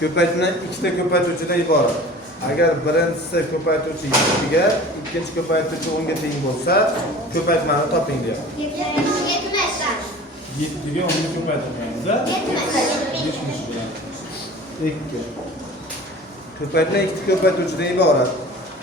Ko'paytma ikkita ko'paytuvchidan iborat. Agar birinchisi ko'paytuvchi 7ga, ikkinchi ko'paytuvchi 10ga teng bo'lsa, ko'paytmani toping deyapti. 7ga 10 ga ko'paytirmaymiz. 70 bilan. 2. Ko'paytma ikkita ko'paytuvchidan iborat.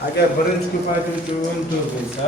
Agar birinchi ko'paytuvchi 14 bo'lsa,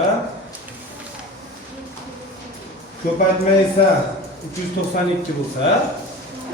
ko'paytma esa 392 bo'lsa,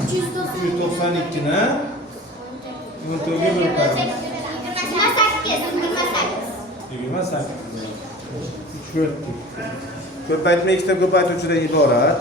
392 ni 14 ga bo'lib qo'yamiz. 28. 3 Ko'paytma ikkita ko'paytuvchidan iborat.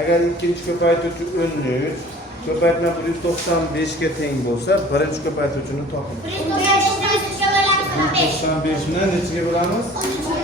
Agar ikkinchi ko'paytuvchi 13, ko'paytma 195 ga teng bo'lsa, birinchi ko'paytuvchini toping. 195 ni nechaga bo'lamiz?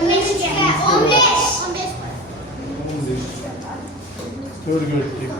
15 ga. 15. 4 ga o'tdik.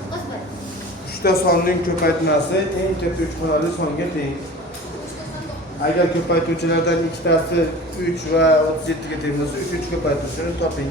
Uchta sonning ko'paytmasi eng katta 3 xonali songa teng. Agar ko'paytuvchilardan ikkitasi 3 va 37 ga teng bo'lsa, 3 ko'paytuvchini toping.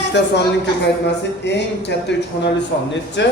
Uchta sonning ko'paytmasi eng katta 3 xonali son necha?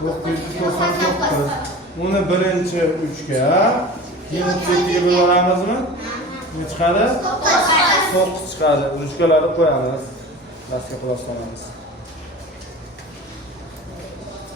999. Uni birinchi 3 ga, keyin 37 ga bo'lib olamizmi? Ne chiqadi? 9 chiqadi. Uchkalarni qo'yamiz. Pastga quloq solamiz.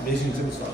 5-misol.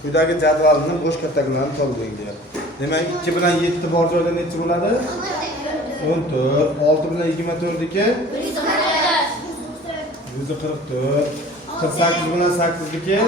Quyidagi jadvalni bo'sh kataklarni to'ldiring deyapti. Demak, 2 bilan 7 bor joyda necha bo'ladi? 14. 6 bilan 24niki 144. 48 bilan 8niki 6.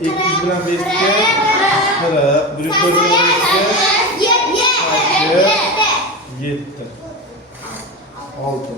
200 bilan 5niki 40. 104 bilan 7. 6.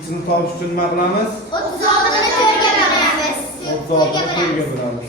X ni topish uchun nima qilamiz? 36 ni 4 ga bo'lamiz. 36 ni 4 ga bo'lamiz.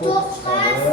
9 chiqadi.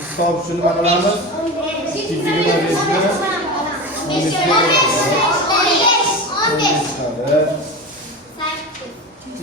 X topish uchun nima qilamiz? 225 ni 15 chiqadi.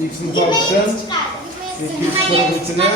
X ni topish uchun 243 ni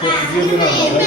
9 ga bo'lamiz.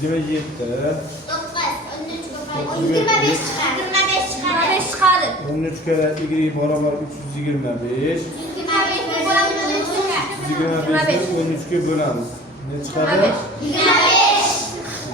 27. 13 kere y beraber 325. 325 13 ga bo'lamiz. Ne chiqadi?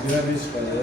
25 chiqadi.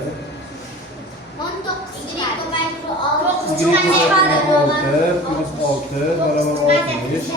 19 plus 6 beraber 60.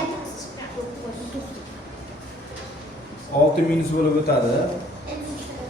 6 minus bo'lib o'tadi.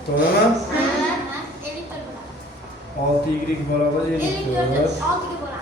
To'g'rimi? 6y beraber 54.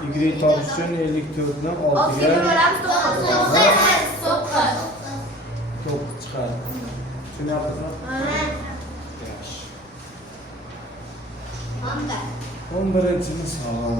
Y topish uchun 54 ni 6 ga 9 chiqadi. Tushunyapsizmi? Yaxshi. 11-chi misol.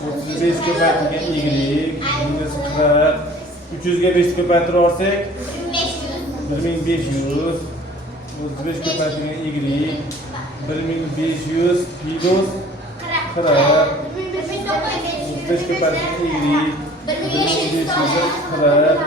35 ko'paytirgan y minus 40. 300 ga 5 ko'paytirib olsak 1500. 35 ko'paytirgan y 1500 minus 40. 35 ko'paytirgan y 1540.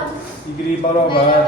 Y barobar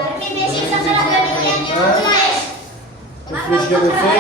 35 ga bo'lsak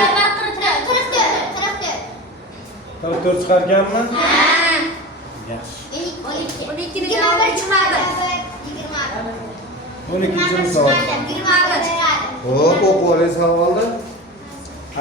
44 chiqarganmi? Yaxshi. 12 ni 1 chiqadi. 12-chi misol. Xo'p, o'qib oling savolni.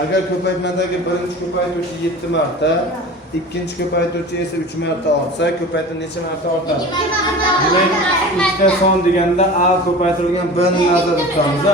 Agar ko'paytmadagi birinchi ko'paytuvchi 7 marta, ikkinchi ko'paytuvchi esa 3 marta ortsa, ko'paytma necha marta ortadi? Demak, ikkita son deganda a ko'paytirilgan b ni nazarda tutamiz.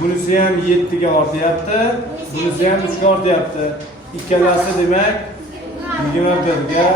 Bunisi ham 7 ga ortyapti, bunisi ham 3 ga ortyapti. Ikkalasi demak 21 ga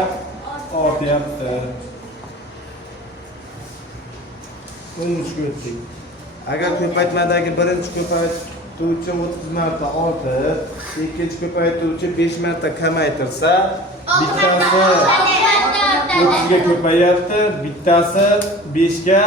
ortyapti. 13 ga o'tdik. Agar ko'paytmadagi birinchi ko'paytuvchi 30 marta ortib, ikkinchi ko'paytuvchi 5 marta kamaytirsa, bittasi 30 ga ko'payapti, bittasi 5 ga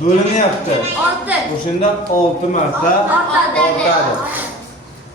bo'linyapti. O'shanda 6 marta ortadi.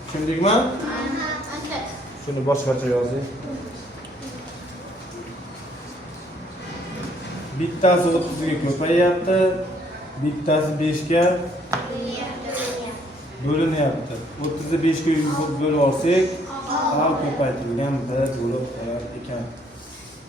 Tushundingmi? Shuni boshqacha yozing. Bittasi 30 ga ko'payapti, bittasi 5 ga bo'linyapti. 30 ni 5 ga bo'lib olsak, a ko'paytirilgan b bo'lib qolar ekan.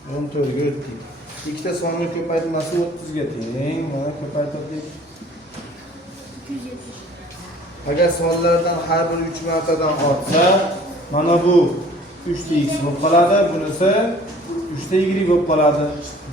14 ga o'tdik. Ikkita sonli ko'paytmasi 30 ga teng. Mana ko'paytirdik. Agar sonlardan har biri 3 martadan ortsa, mana bu 3 ta x bo'lib qoladi. Bunisi 3 ta y bo'lib qoladi.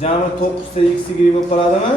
Jami 9 ta x y bo'lib qoladimi?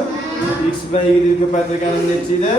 X bilan y ni ko'paytirganim necha edi?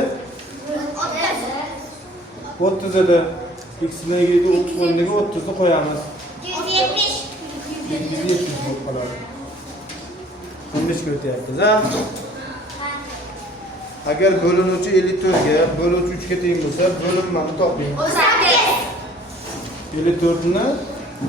30 edi. X bilan y ni o'rniga 30 ni qo'yamiz. 170. 170 bo'lib qoladi. 15 ga o'tyapmiz, ha? Agar bo'linuvchi 54 ga, bo'luvchi 3 ga teng bo'lsa, bo'linmani toping. 54 ni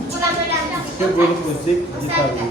3 ga bo'lib qo'ysak yetadi.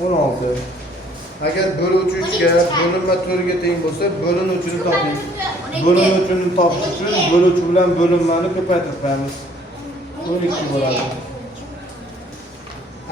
16. Agar bo'luvchi 3 ga, bo'linma 4 ga teng bo'lsa, bo'linuvchini toping. Bo'linuvchini topish uchun bo'luvchi bilan bo'linmani ko'paytirib qo'yamiz. 12 bo'ladi.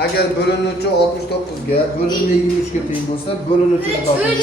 Agar bo'linuvchi 69 ga, bo'linma 23 ga teng bo'lsa, bo'linuvchini toping.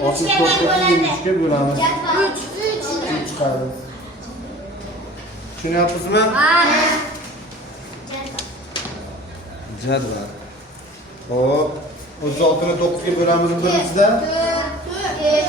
69 ni 23 ga bo'lamiz. 3 chiqadi. Tushunyapsizmi? Jadval. Xo'p, 36 ni 9 ga bo'lamiz birinchisida.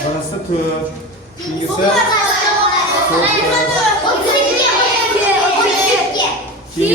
Birisi 4. Ikkinchisi 2.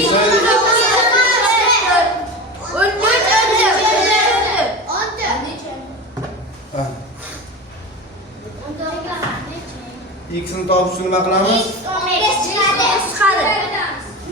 X ni topishni nima qilamiz?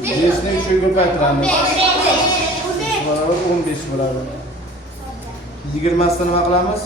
5 ni 3 ga ko'paytiramiz. 15 bo'ladi. 20 ni nima qilamiz?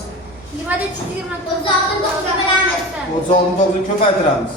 36 ni 9 ga ko'paytiramiz.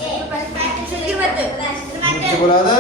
Necha bo'ladi?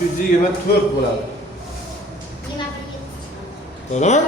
324 bo'ladi. To'g'rimi?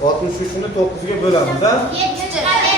63 ni 9 ga bo'lamiz, ha? 7 chiqadi.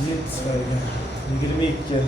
7 chiqadi. 22.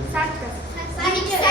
520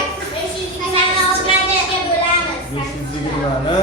ni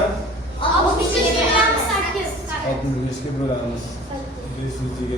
65 ga bo'lamiz. 520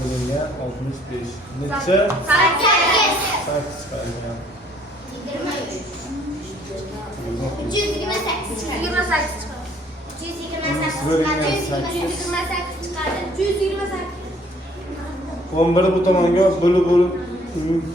bo'lingan 65. Necha? 8 chiqadi. 11 bu tomonga bo'lib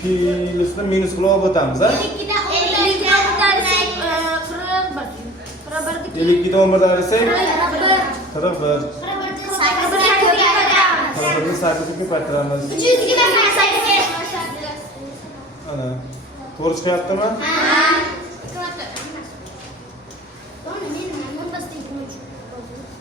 pilisni minus qilib o'tamiz, ha? 52 dan 11 darasak 41. 41 ni 8 ga ko'paytiramiz. Ana. To'g'ri chiqyaptimi?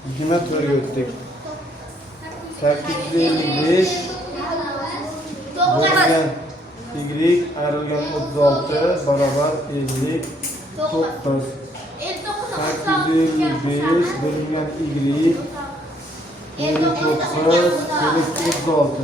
Yigirma to'rtga o'tdik. 855 bo'lgan y ayrilgan 36 barobar 59. 855 bo'lingan y 59 36.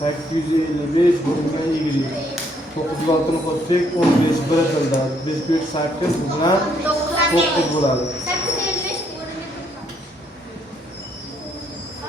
855 bo'lingan y 96 ni qo'shsak 15 biritildi. 5 + 8 bilan 9 bo'ladi.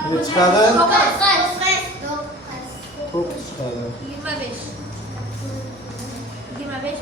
Ne chiqadi? 9 chiqadi. 25. 25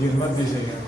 25 ekan.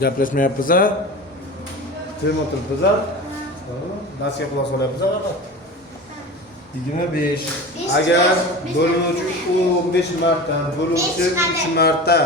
Gaplashmayapmiz, ha? Tim o'tiribmiz, ha? Darsga quloq solyapmiz, ha? 25. Agar bo'linuvchi 15 marta, bo'luvchi 3 marta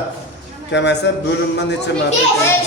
kamaysa, bo'linma necha marta kamayadi?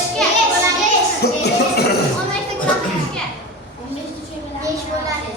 5 bo'ladi.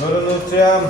Bo'linuvchi ham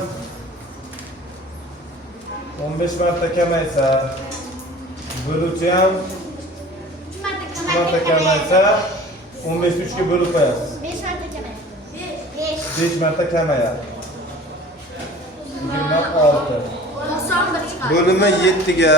15 marta kamaysa, bo'luvchi ham 3 marta kamaysa, 15 ni 3 ga bo'lib qo'yasiz. 5 marta kamayadi. 5 marta kamayadi. 26. 91 chiqadi. Bo'linma 7 ga.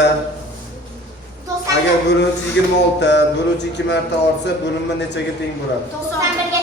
Agar bo'linuvchi 26, bo'linuvchi 2 marta ortsa, bo'linma nechaga teng bo'ladi? 91 ga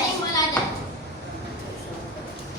teng bo'ladi.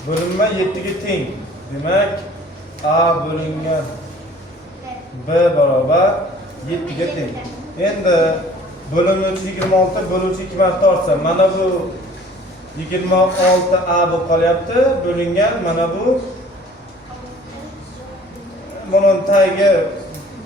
Bo'linma 7 ga teng. Demak, A bo'lingan b barobar 7 ga teng. Endi bo'linuvchi 26 bo'luvchi 2 marta ortsa, mana bu 26a bo'lib qolyapti. Bo'lingan mana bu bunun tagi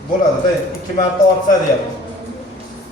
bo'ladi-da, 2 marta ortsa deyapti.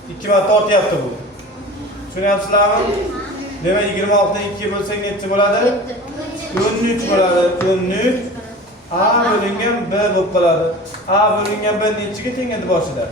2 marta ortyapti bu. Tushunyapsizlarmi? Demak 26 ni 2 ga bo'lsak necha bo'ladi? 13 bo'ladi. 13 a bo'lingan b bo'lib qoladi. A bo'lingan b nechiga teng edi boshida?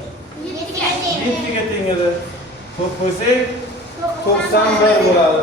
7 ga teng edi. Ko'p qo'ysak 91 bo'ladi.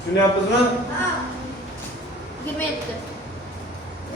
Tushunyapsizmi? 27.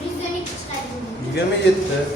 112 chiqadi. 27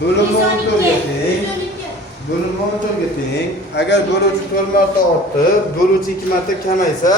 bo'linma 14 ga teng. Bo'linma 14 ga teng. Agar bo'luvchi 4 marta ortib, bo'luvchi 2 marta kamaysa,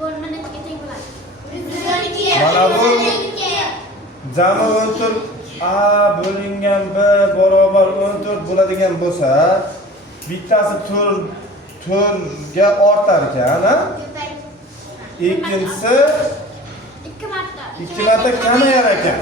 Bo'linma nechiga teng bo'ladi? 112. mana bu jami 14 a bo'lingan b barobar 14 bo'ladigan bo'lsa, bittasi 4 ga ortar ekan, ha? Ikkinchisi 2 marta. 2 marta kamayar ekan.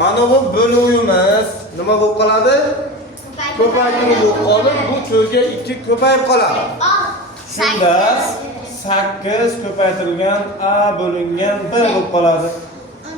Mana bu bo'luvimiz nima bo'lib qoladi? Ko'paytirib bo'lib qolib, bu 4 ga 2 ko'payib qoladi. Shunda 8 ko'paytirilgan a bo'lingan b bo'lib qoladi.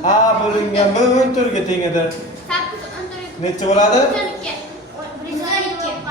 A bo'lingan b 14 ga teng edi. 8 14. Necha bo'ladi? 112.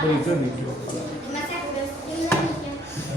112 bo'lib qoladi.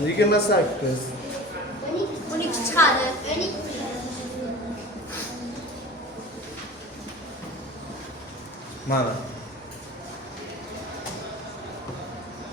28. 12 chiqadi. 12. Mana.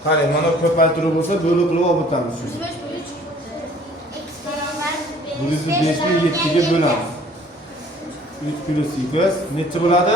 Qarang, mana ko'paytiruv bo'lsa, bo'lib qilib olib o'tamiz. 105 ni 7 ga bo'lamiz. 3 plus 8 necha bo'ladi?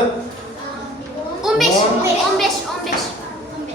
15.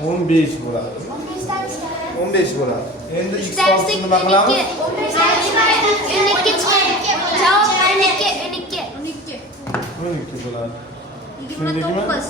15 bo'ladi. 15 bo'ladi. Endi x solishni nima qilamiz? 12 chiqadi. Javob 12. 12 bo'ladi. 29.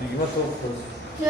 29. 4.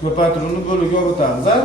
Ko'paytiruvni bo'liga olib o'tamiz, ha?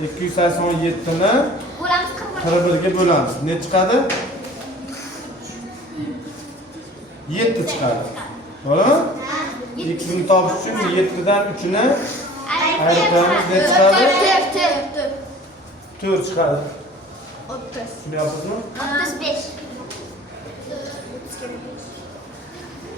287 ni Bo'lamiz 41 ga bo'lamiz. Ne chiqadi? 7 chiqadi. To'g'rimi? X ni topish uchun 7 dan 3 ni ayiramiz. Ne chiqadi? 4 chiqadi. 30. Tushunyapsizmi? 35.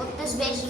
35.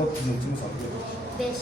O'ttizinchi misol. 5.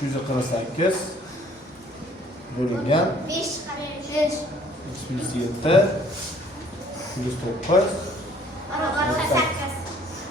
248 bo'lingan 5. x plus 7 plus 9.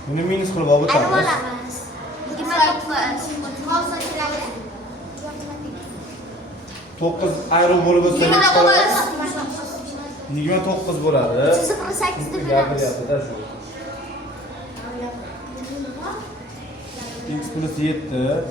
Buni minus qilib olib o'tamiz. 9 ayruv bo'lib o'tsa necha bo'ladi? 29 bo'ladi. 148 Gapiryapti-da shu. X plus 7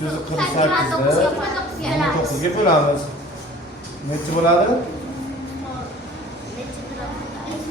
348 29 ga bo'lamiz. Necha bo'ladi?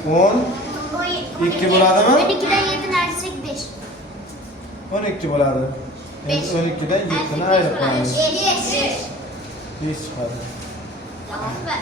10 2 bo'ladimi? 12 dan 7 ni ayirsak 5. 12 bo'ladi. Endi 12 dan 7 ni ayirib qo'yamiz. 5 chiqadi. Javob 5.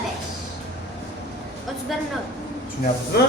31 nol. Tushunyapsizmi?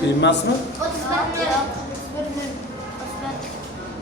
Qiyin emasmi? 31 nol.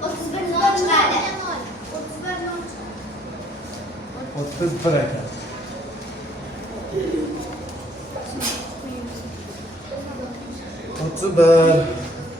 31 nol chiqadi. 31 nol. 31 ekan. Otuz bir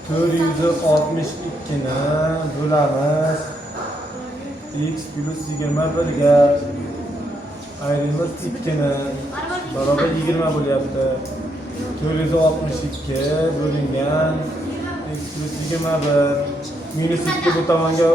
462 ni bo'lamiz. X plus 21 ga ayrimiz 2 ni barobar 20 bo'lyapti. 462 bo'lingan x plus 21 minus 2 bu tomonga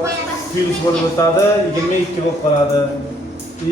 plus bo'lib o'tadi, 22 bo'lib qoladi.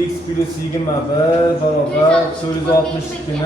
X plus 21 barobar 462 ni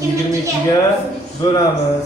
22 ga bo'lamiz.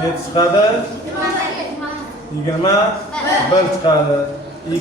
Ne chiqadi? 21 chiqadi.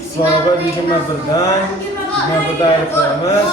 X barobar 21 dan 21 da ayirib qo'yamiz.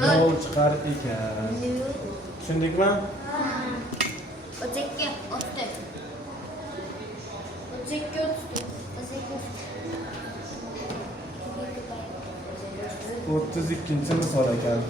0 chiqar ekan. Tushundikmi? 32, 34. 32, 32-chi misol ekan.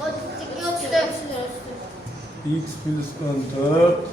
32, 34. X plus 14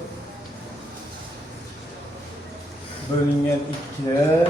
bölüngen 2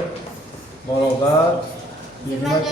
barobar 24.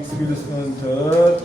X plus 14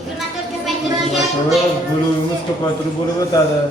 bölümümüz ko'paytirib bo'lib o'tadi.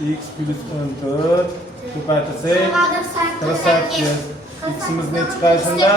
X plus 14 ko'paytirsak 48. X'imiz ne chiqadi shunda?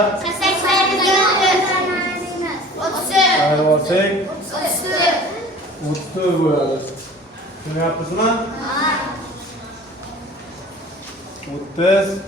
34. Olsak 34 bo'ladi. Tushunyapsizmi? 33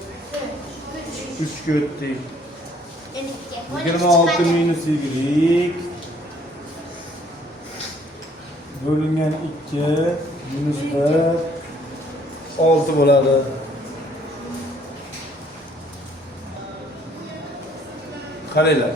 ga o'tdik. 26 minus y bölüngen 2 minus 1 6 bo'ladi. Qaranglar.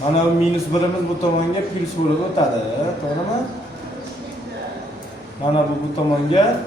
Mana bu minus birimiz bu tomonga plus bo'lib o'tadi, to'g'rimi? Mana bu tomonga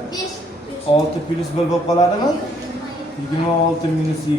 6 plus 1 bo'lib qoladimi? 26 minus y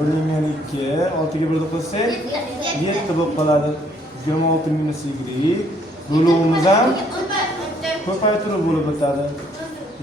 bölüngen 2 6 ga 1 qo'shsak 7 bo'lib qoladi. 26 minus y bölümümüz ham ko'paytirib bo'lib o'tadi.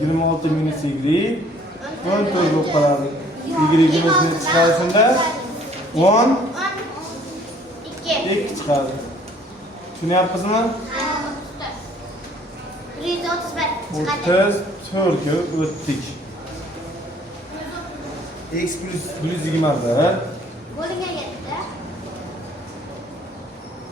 26 minus y 14 bo'lib qoladi. Y'imiz ne chiqadi shunda? 10 2 chiqadi. Tushunyapsizmi? 34 ga o'tdik. X plus 121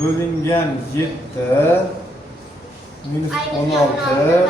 bölüngen 7 minus 16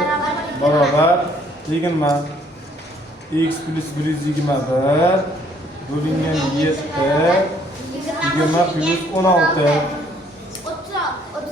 barobar 20. X plus 121 bölüngen 7 20 plus 16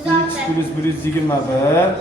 X plus 121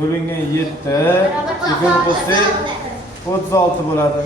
bölüngen 7 20 qo'shsak 36 bo'ladi.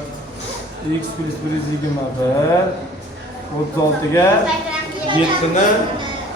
X plus 121 36 ga 7 ni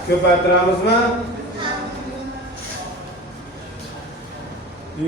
ko'paytiramizmi?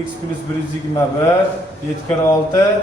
X plus 121 7 kere 6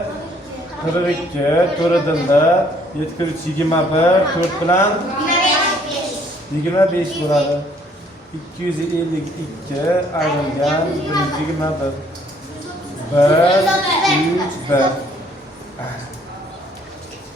42 to'rdinda 7 kere 3 21 4 bilan 25 bo'ladi. 252 ayrılgan 121 1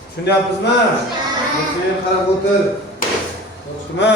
tushunyapsizmi? Sen qarab o'tir. To'g'rimi?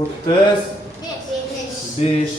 O'ttiz 5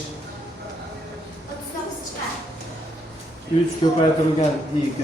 3 ko'paytirilgan x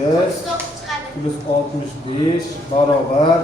plus 65 barobar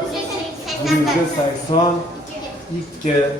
182.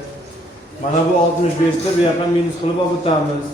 Mana bu 65 ni bu yoqqa minus qilib olib o'tamiz.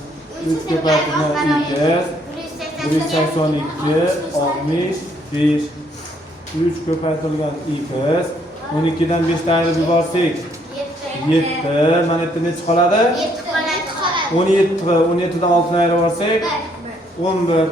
3 ko'paytirilgan x 182 65 3 ko'paytirilgan x 12 dan 5 dan ayirib yuborsak 7 mana yerda necha qoladi? 17 17 dan 6 ni ayirib yuborsak 11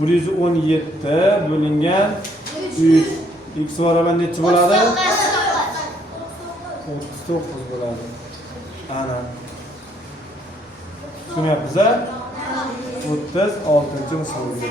117 bo'lingan 3 x barobar necha bo'ladi? 39 bo'ladi. Ana. Tushunyapsiz-a? 36-misolga.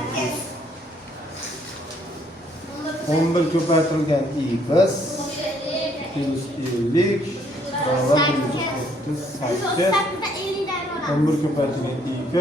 11 ko'paytirilgan x plus 50 barobar 138. 11 ko'paytirilgan x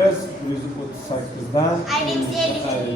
138 dan ayrib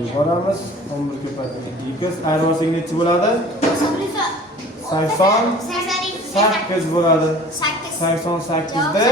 yuboramiz. 11 ko'paytirilgan x ayrib olsak necha bo'ladi? 88 bo'ladi. 88 da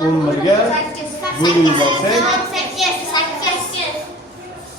11 ga bo'lib yuborsak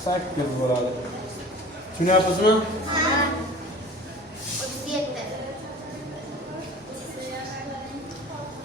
8 bo'ladi. Tushunyapsizmi?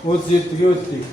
37 ga o'tdik.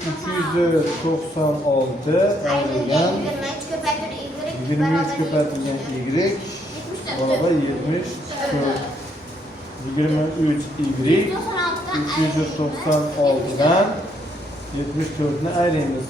296 ayrılgan 23 ko'paytirilgan y barobar 74. 23 y 296 dan 74 ni ayraymiz.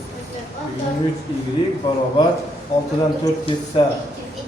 23 y barobar 6 dan 4 ketsa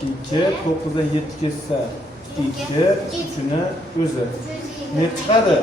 2, 9'dan 7 kessa 2, 3'ünü o'zi. Ne chiqadi?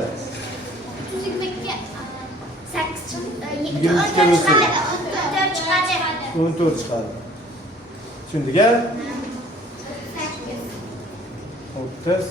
322 8 14 chiqadi. 14 chiqadi. Tushundik-a? 30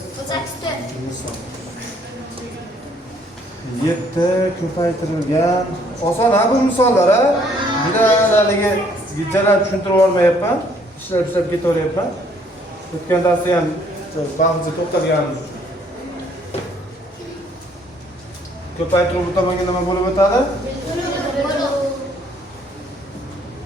7 ko'paytirilgan. Oson ha bu misollar ha. Juda haligi gijjalar tushuntirib olmayapman. Ishlab ketaveryapman. O'tgan darsda ham ba'zi to'xtalganmiz. Ko'paytiruv bu tomonga nima bo'lib o'tadi?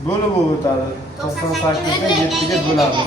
Bo'lib o'tadi. 98 ni 7 ga bo'ladi.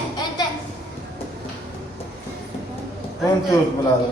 14 bo'ladi.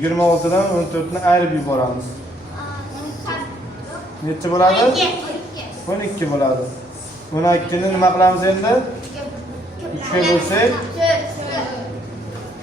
26 dan 14 ni ayirib yuboramiz. Necha bo'ladi? 12 bo'ladi. 12 ni nima qilamiz endi? 3 ga bo'lsak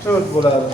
4 bo'ladi.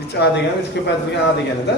3a degan 3 ko'paytirilgan a deganida.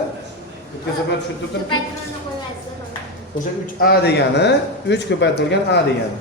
O'tgan safar tushuntirdim. O'sha 3a degani 3 ko'paytirilgan a degani.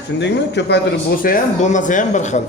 Tushundingmi? Ko'paytirib bo'lsa ham, bo'lmasa ham bir xil.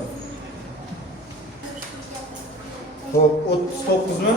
Xo'p, 39 mi?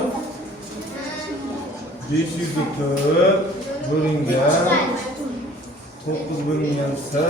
504 bo'lingan 9 bo'lingansa,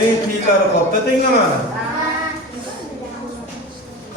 eng qiyinlari qoldi tenglamani.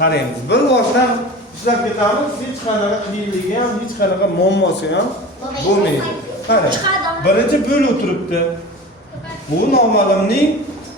Qaraymiz. Bir boshdan ishlab ketamiz, hech qanaqa qiyinligi ham, hech qanaqa muammosi ham bo'lmaydi. Qarang. Birinchi bo'luv turibdi. Bu noma'lumning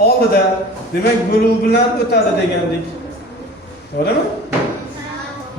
oldida. Demak, bo'luv bilan o'tadi degandik. To'g'rimi?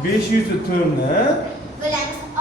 504 ni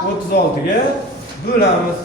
36 ga bo'lamiz.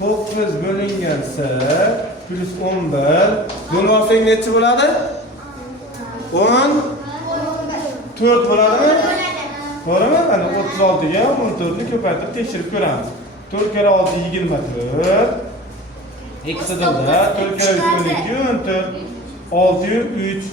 9 bo'lingansa plus 11 bo'lib olsak necha bo'ladi? 14 bo'ladimi? To'g'rimi? Ana 36 ga 14 ni ko'paytirib tekshirib ko'ramiz. 4 kere 6 24. Eksidirda 4 kere 3 14. 6 3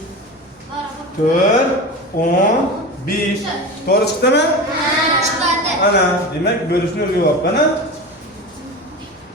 4 10 5. To'g'ri chiqdimi? Chiqadi. Ana, demak bo'lishni o'rganyapman.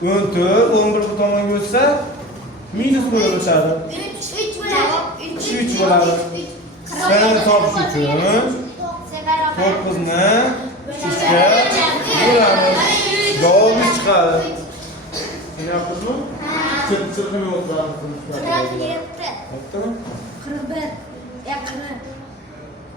14 11 bu tomonga o'tsa minus bo'lib o'tadi. 3 bo'ladi. 3 bo'ladi. Sani topish uchun 9 ni 3 ga bo'lamiz. Javobimiz chiqadi. Tushunayapsizmi? Chirqimi o'tamiz. 47. 41. Yaqin.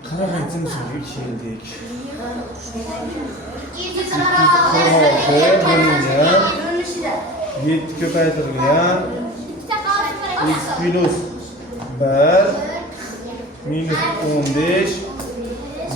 Qarag'ancha misolga keldik. 7 ko'paytirilgan x plus 1 minus 15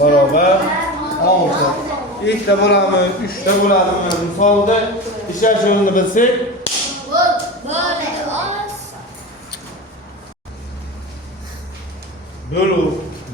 barobar 6. Ikkita bo'ladimi, 3ta bo'ladimi? Misolda ishlash yo'lini bilsak,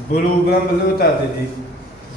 bo'luv bilan birga o'tadi dedik.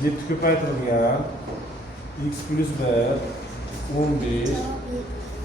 7 ko'paytirilgan x plus 1 15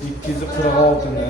246 ni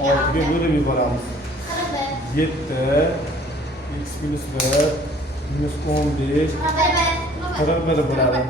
6 ga bo'lib yuboramiz. 7 x plus 1 minus 15 41 bo'ladi.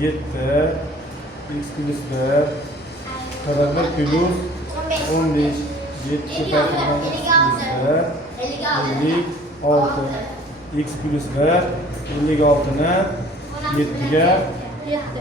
7 x plus 1 41 plus 15 7 ko'paytirilgan x plus 56 x plus 1 56 ni 7 ga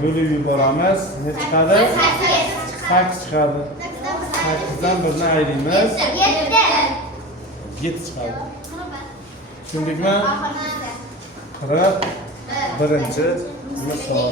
bo'lib yuboramiz. Ne chiqadi? 8 chiqadi. 8 dan 1 ni ayiramiz. 7 chiqadi. Tushundikmi? 41-chi misol.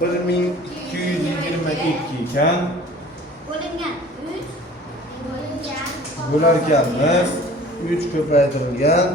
1222 ekan. Bo'larkanmiz. 3 ko'paytirilgan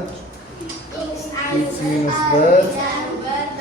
x minus 1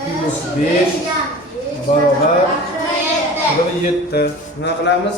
plus 5 barobar 47. Nima qilamiz?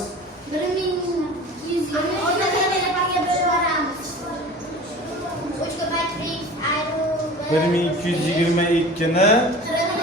1222 ni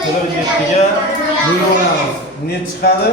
47 ga bo'lib olamiz. Ne chiqadi?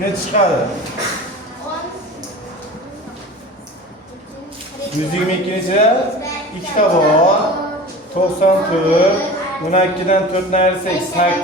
Ne chiqadi? 122 ni ichida 2 ta bor. 94. 12 dan 4 ni ayirsak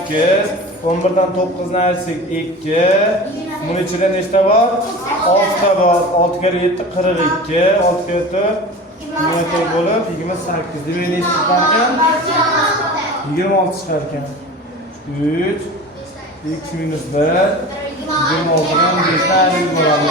8. 11 dan 9 ni ayirsak 2. Bunun ichida nechta bor? 6 ta bor. 6 kere 7 42, 6 kere 4 24 bo'lib 28. Demak nechta chiqar ekan? 26 chiqar ekan. 3 x minus 1 26dan 5 ta aniq bo'ladi.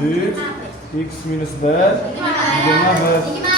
3 x minus 1 21.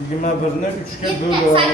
21 ni 3 ga bo'lib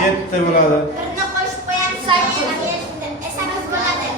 7 bo'ladi. Birini qo'shib qo'yamiz, 8 bo'ladi.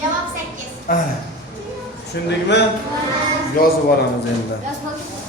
Javob 8. Tushundingmi? Yozib olamiz endi. Yozmoqchi